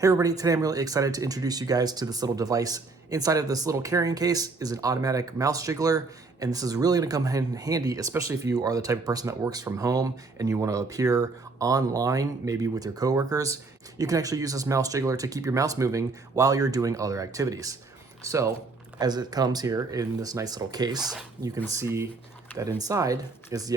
Hey everybody, today I'm really excited to introduce you guys to this little device. Inside of this little carrying case is an automatic mouse jiggler, and this is really gonna come in handy, especially if you are the type of person that works from home and you wanna appear online, maybe with your coworkers. You can actually use this mouse jiggler to keep your mouse moving while you're doing other activities. So, as it comes here in this nice little case, you can see that inside is the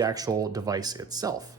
actual device itself.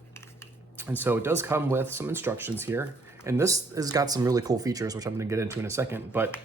And so it does come with some instructions here. And this has got some really cool features, which I'm gonna get into in a second. But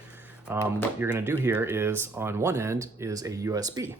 what you're gonna do here is on one end is a USB.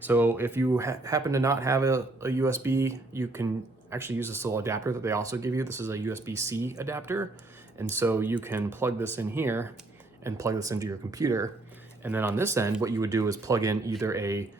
So if you happen to not have a USB, you can actually use this little adapter that they also give you. This is a USB-C adapter. And so you can plug this in here and plug this into your computer. And then on this end, what you would do is plug in either a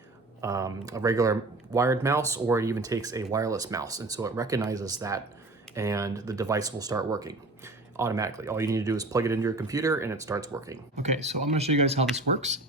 regular wired mouse, or it even takes a wireless mouse. And so it recognizes that and the device will start working automatically. All you need to do is plug it into your computer and it starts working. Okay, so I'm gonna show you guys how this works.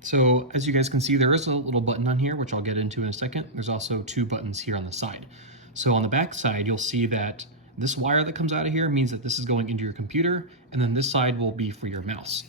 So as you guys can see, there is a little button on here, which I'll get into in a second. There's also two buttons here on the side. So on the back side, you'll see that this wire that comes out of here means that this is going into your computer, and then this side will be for your mouse.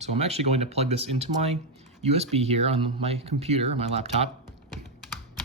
So I'm actually going to plug this into my USB here on my computer, my laptop,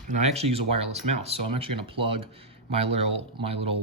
and I actually use a wireless mouse. So I'm actually gonna plug my little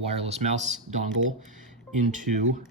wireless mouse dongle into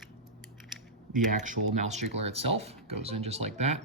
the actual mouse jiggler itself. Goes in just like that.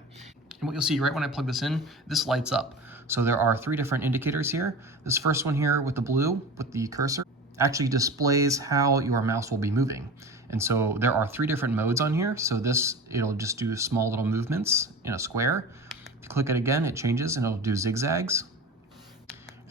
And what you'll see right when I plug this in, this lights up. So there are three different indicators here. This first one here with the blue, with the cursor, actually displays how your mouse will be moving. And so there are three different modes on here. So this, it'll just do small little movements in a square. If you click it again, it changes and it'll do zigzags.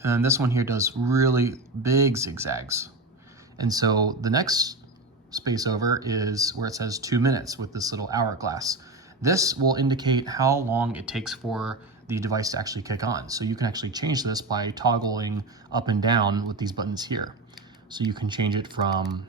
And then this one here does really big zigzags. And so the next space over is where it says 2 minutes with this little hourglass. This will indicate how long it takes for the device to actually kick on. So you can actually change this by toggling up and down with these buttons here. So you can change it from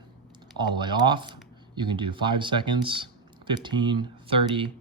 all the way off. You can do 5 seconds, 15, 30,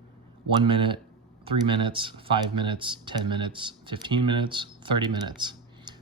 1 minute, 3 minutes, 5 minutes, 10 minutes, 15 minutes, 30 minutes.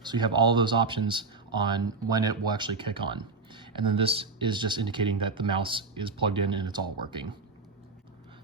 So you have all of those options on when it will actually kick on. And then this is just indicating that the mouse is plugged in and it's all working.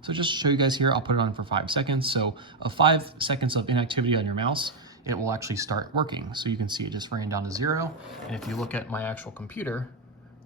So just to show you guys here, I'll put it on for 5 seconds. So 5 seconds of inactivity on your mouse, it will actually start working. So you can see it just ran down to 0. And if you look at my actual computer,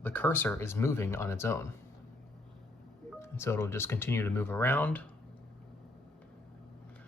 the cursor is moving on its own. And so it'll just continue to move around.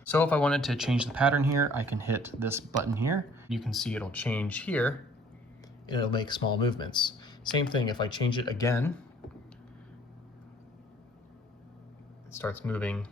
So if I wanted to change the pattern here, I can hit this button here. You can see it'll change here. It'll make small movements. Same thing, if I change it again, it starts moving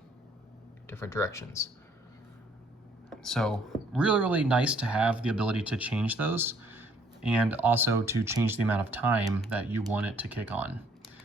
different directions. So really nice to have the ability to change those, and also to change the amount of time that you want it to kick on.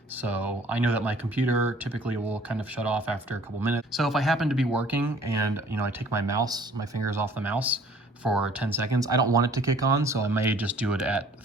So I know that my computer typically will kind of shut off after a couple minutes. So if I happen to be working and I take my fingers off the mouse for 10 seconds, I don't want it to kick on, so I may just do it at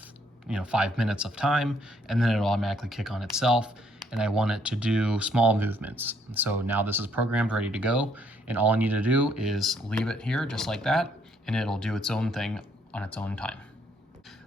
5 minutes of time, and then it'll automatically kick on itself. And I want it to do small movements. So now this is programmed, ready to go, and all I need to do is leave it here just like that, and it'll do its own thing on its own time.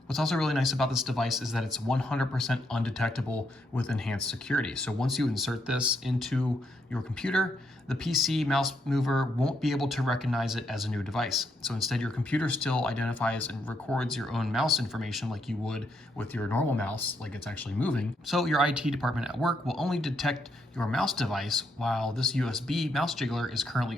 What's also really nice about this device is that it's 100% undetectable with enhanced security. So once you insert this into your computer, the PC mouse mover won't be able to recognize it as a new device. So instead, your computer still identifies and records your own mouse information like you would with your normal mouse, like it's actually moving. So your IT department at work will only detect your mouse device, while this USB mouse jiggler is currently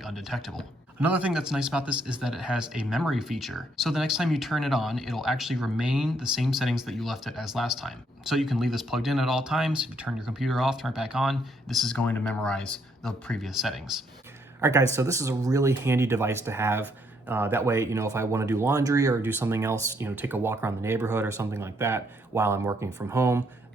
undetectable. Another thing that's nice about this is that it has a memory feature. So the next time you turn it on, it'll actually remain the same settings that you left it as last time. So you can leave this plugged in at all times. If you turn your computer off, turn it back on, this is going to memorize the previous settings. All right, guys, so this is a really handy device to have. That way, if I want to do laundry or do something else, take a walk around the neighborhood or something like that while I'm working from home,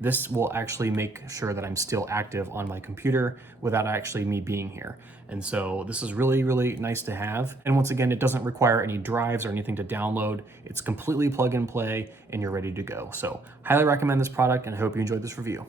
this will actually make sure that I'm still active on my computer without actually me being here. And so this is really nice to have. And once again, it doesn't require any drives or anything to download. It's completely plug and play and you're ready to go. So highly recommend this product, and I hope you enjoyed this review.